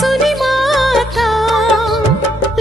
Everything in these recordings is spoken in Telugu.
యేసుని మాత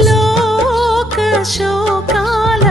లోక శోకాల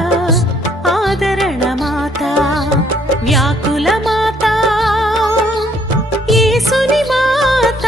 ఆదరణ మాత వ్యాకుల మాత యేసుని మాత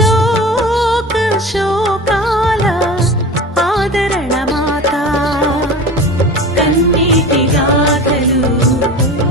లోక శోకాల ఆదరణ మాత కన్నీటి గాథలు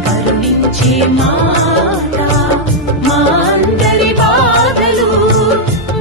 కరుణించే మాత మా అందరి బాధలు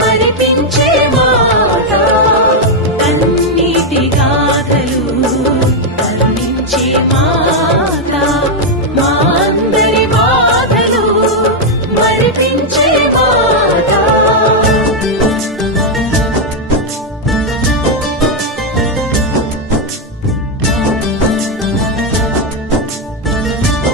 మరిపించే మాత కన్నీటి గాథలు కరుణించే మాత మా అందరి బాధలు మరిపించే మాత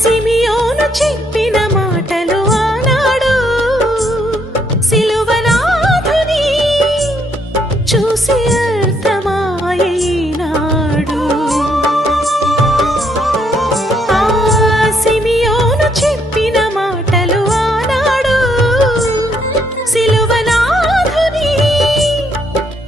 సిమియోను చెప్పిన మాటలు ఆనాడు సిలువనాథుని చూసి అర్థమాయనాడు సిమియోను చెప్పిన మాటలు ఆనాడు సిలువనాథుని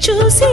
చూసి